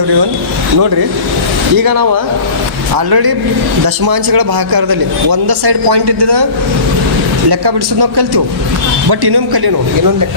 Everyone ನೋಡ್ರಿ, ಈಗ ನಾವು ಆಲ್ರೆಡಿ ದಶಮಾಂಶಗಳ ಭಾಗಾಕಾರದಲ್ಲಿ ಒಂದು ಸೈಡ್ ಪಾಯಿಂಟ್ ಇದ್ದಿದ ಲೆಕ್ಕ ಬಿಡಿಸೋದು ನಾವು ಕಲ್ತೀವಿ. ಬಟ್ ಇನ್ನೊಂದು ಕಲೀನು, ಇನ್ನೊಂದು ಲೆಕ್ಕ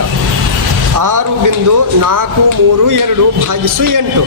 6.432 ಭಾಗಿಸು 8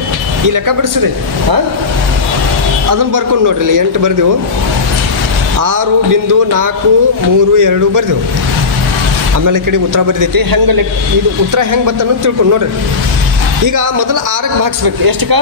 ಈ ಲೆಕ್ಕ ಬಿಡಿಸಿದೆ. ಹಾಂ, ಅದನ್ನು ಬರ್ಕೊಂಡು ನೋಡ್ರಿ, ಇಲ್ಲಿ 8 ಬರ್ದೆವು, 6.432 ಬರ್ದೆವು. ಆಮೇಲೆ ಈ ಕಡೆ ಉತ್ತರ ಬರೆದೈತಿ. ಹೆಂಗೆ ಲೆಕ್ಕ ಇದು ಉತ್ತರ ಹೆಂಗೆ ಬರ್ತನೋ ತಿಳ್ಕೊಂಡು ನೋಡ್ರಿ. ಈಗ ಮೊದಲು 6ಕ್ಕೆ ಭಾಗಿಸ್ಬೇಕು. ಎಷ್ಟಕ್ಕ?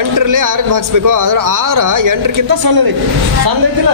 8ರಲ್ಲಿ 6ಕ್ಕೆ ಭಾಗಿಸ್ಬೇಕು. ಆದ್ರೆ 6 8ಕ್ಕಿಂತ ಸಣ್ಣದೈತಿ. ಸಣ್ಣದೈತಿಲ್ಲ?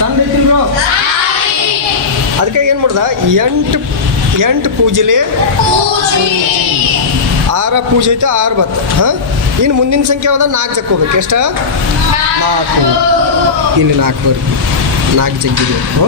ಸಣ್ಣದೈತಿಲ್ವ? ಅದಕ್ಕೆ ಏನು ಮಾಡ್ದ, 8 ಪೂಜೆಲೆ 6 ಪೂಜೆ ಐತೆ, 6 ಬತ್ತು. ಹಾಂ, ಇನ್ನು ಮುಂದಿನ ಸಂಖ್ಯೆ ಯಾವ್ದು? 4 ಜಕ್ಕೋಬೇಕು. ಎಷ್ಟ? 4. ಇಲ್ಲಿ 4 ಬರ್ರಿ, 4 ಜಗ್ಗಿದೆ. ಹ್ಞೂ,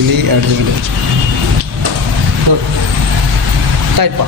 ಇಲ್ಲಿ 2 ಜಗ್ಗಿದೆ. ಆಯ್ತಪ್ಪ,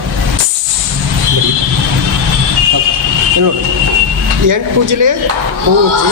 ನೋಡಿ 8 ಪೂಜೆಲಿ ಪೂಜೆ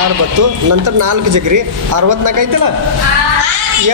6 ಬತ್ತು, ನಂತರ 4 ಜಗ್ರಿ 64 ಐತಲ್ಲ.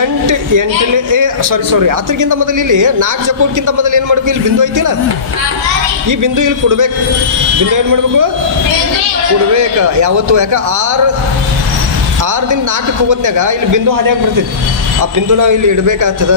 8ಲೆ ಸಾರಿ ಅದಕ್ಕಿಂತ ಮೊದಲು ಇಲ್ಲಿ 4 ಜಕ್ಕೋದ್ಕಿಂತ ಮೊದಲು ಏನು ಮಾಡಬೇಕು? ಇಲ್ಲಿ ಬಿಂದು ಐತಿಲ್ಲ, ಈ ಬಿಂದು ಇಲ್ಲಿ ಕೊಡ್ಬೇಕು. ಬಿಂದು ಏನು ಮಾಡಬೇಕು? ಕೊಡ್ಬೇಕು ಯಾವತ್ತು. ಯಾಕೆ 6 ದಿನ 4ಕ್ಕೆ ಹೋಗೋತ್ನಾಗ ಇಲ್ಲಿ ಬಿಂದು ಹಾದಿಯಾಗಿ ಬರ್ತೈತಿ. ಆ ಬಿಂದು ನಾವು ಇಲ್ಲಿ ಇಡಬೇಕಾಗ್ತದ.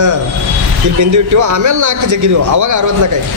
ಇಲ್ಲಿ ಬಿಂದು ಇಟ್ಟು ಆಮೇಲೆ 4 ಜಗ್ಗಿದೆವು, ಅವಾಗ 64 ಆಯ್ತು.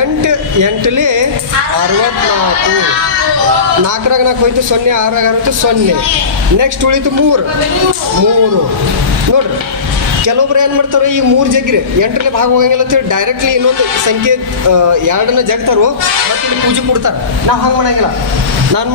8ಲಿ 64, 4ರಾಗ 4 ಹೋಯ್ತು 0, 6ರಾಗ 6 ಹೋಯ್ತು 0. ನೆಕ್ಸ್ಟ್ ಉಳಿತು 3 ನೋಡ್ರಿ. ಕೆಲವೊಬ್ರು ಏನು ಮಾಡ್ತಾರೋ, ಈ 3 ಜಗ್ರಿ 8ರಲ್ಲಿ ಭಾಗ ಹೋಗಂಗಿಲ್ಲ ಅಂತೇಳಿ ಡೈರೆಕ್ಟ್ಲಿ ಇನ್ನೊಂದು ಸಂಖ್ಯೆ 2ನ್ನ ಜಗ್ತಾರೋ, ಮತ್ತು ಇಲ್ಲಿ ಪೂಜೆ ಕೊಡ್ತಾರೆ. ನಾವು ಹಂಗೆ ಮಾಡಂಗಿಲ್ಲ. ನಾನು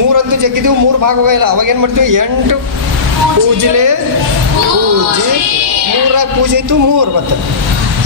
3 ಅಂತೂ ಜಗ್ಗಿದ್ದೀವಿ, 3 ಭಾಗ ಹೋಗಂಗಿಲ್ಲ. ಅವಾಗ ಏನು ಮಾಡ್ತೀವಿ? 8 ಪೂಜೆಲೆ ಪೂಜೆ 3ರಾಗ ಪೂಜೆ ಇತ್ತು 3 ಬರ್ತದೆ.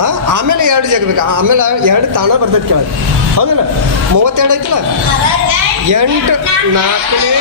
ಹಾಂ, ಆಮೇಲೆ 2 ಜಗಬೇಕು. ಆಮೇಲೆ 2 ತಾಣ ಬರ್ತೈತೆ ಕೆಳಗೆ. ಹೌದಲ್ಲ? 32 ಐತಿಲ್ಲ. 8 4ನೇ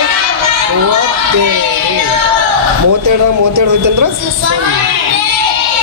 32 ಹೋಯ್ತಂದ್ರೆ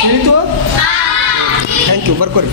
ತಿಳಿತು. Thank you, ಬರ್ಕೊರಿ.